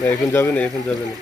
না এখন যাবে না, এখন যাবে না।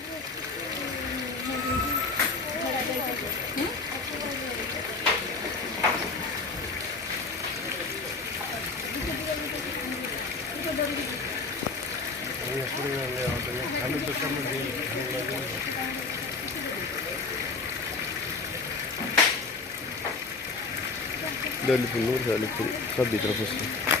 Dali punur, dali pun, सब भीतर पसे